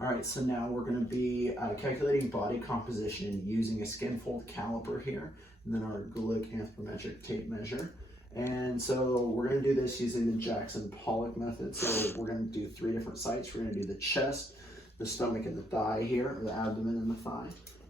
All right, so now we're going to be calculating body composition using a Skinfold caliper here, and then our Gulick anthropometric tape measure. And so we're going to do this using the Jackson Pollock method. So we're going to do 3 different sites. We're going to do the chest, the stomach, and the thigh here, or the abdomen and the thigh.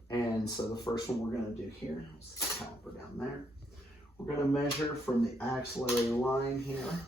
And so the first one we're going to do here is the caliper down there. We're going to measure from the axillary line here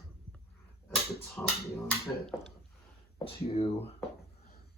at the top of the armpit to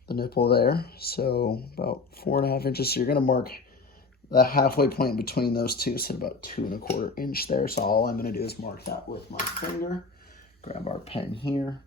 the nipple there. So about 4.5 inches. So you're going to mark the halfway point between those two, so about 2¼ inch there. So all I'm going to do is mark that with my finger. Grab our pen here.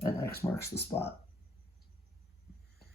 And X marks the spot.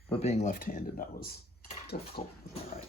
But being left-handed, that was difficult. All right.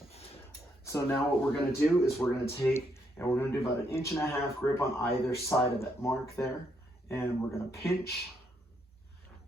So now what we're going to do is we're going to take, and we're going to do about 1.5 inch grip on either side of that mark there. And we're going to pinch.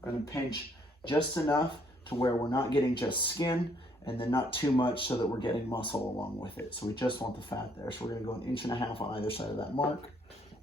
We're going to pinch just enough to where we're not getting just skin, and then not too much so that we're getting muscle along with it. So we just want the fat there. So we're going to go 1.5 inches on either side of that mark.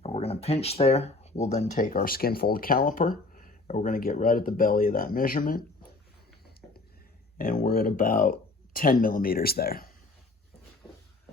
And we're going to pinch there. We'll then take our Skinfold caliper, and we're going to get right at the belly of that measurement. And we're at about 10 millimeters there.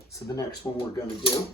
So the next one we're going to do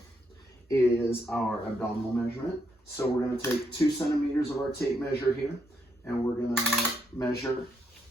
is our abdominal measurement. So we're going to take 2 centimeters of our tape measure here, and we're going to measure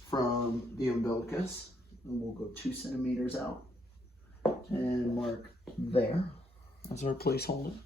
from the umbilicus. And we'll go 2 centimeters out and mark there as our placeholder.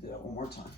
Do that one more time.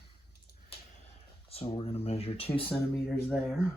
So we're going to measure 2 centimeters there.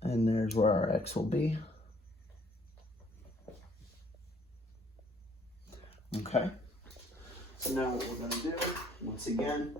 And there's where our X will be. Okay. So now what we're going to do, once again,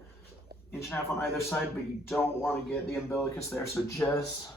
1.5 inches on either side, but you don't want to get the umbilicus there. So just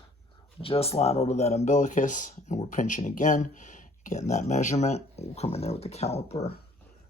lateral to that umbilicus, and we're pinching again, getting that measurement. We'll come in there with the caliper,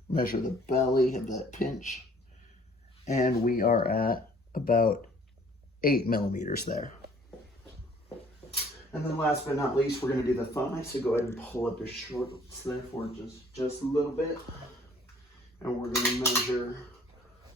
measure the belly of that pinch, and we are at about 8 millimeters there. And then last but not least, we're going to do the thigh. So go ahead and pull up your shorts there for just a little bit. And we're going to measure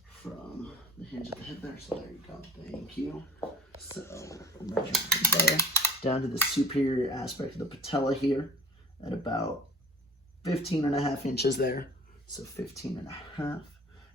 from the hinge of the hip there. So there you go. Thank you. So we'll measure from there down to the superior aspect of the patella here at about 15.5 inches there. So 15.5.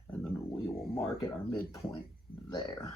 And then we will mark at our midpoint there.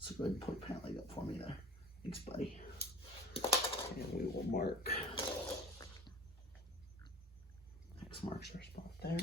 So go ahead and put your pant leg up for me there. Thanks, buddy. And we will mark. X marks our spot there.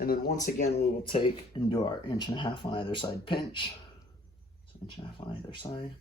And then once again, we will take and do our 1.5 inches on either side pinch. So 1.5 inches on either side.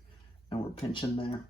And we're pinching there.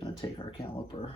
Gonna take our caliper.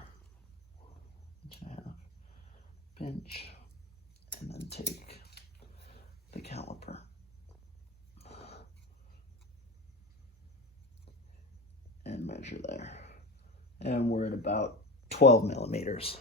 1.5 inches pinch. And then take the caliper. And measure there. And we're at about 12 millimeters.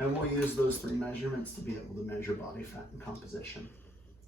And we'll use those 3 measurements to be able to measure body fat and composition.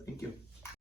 Thank you.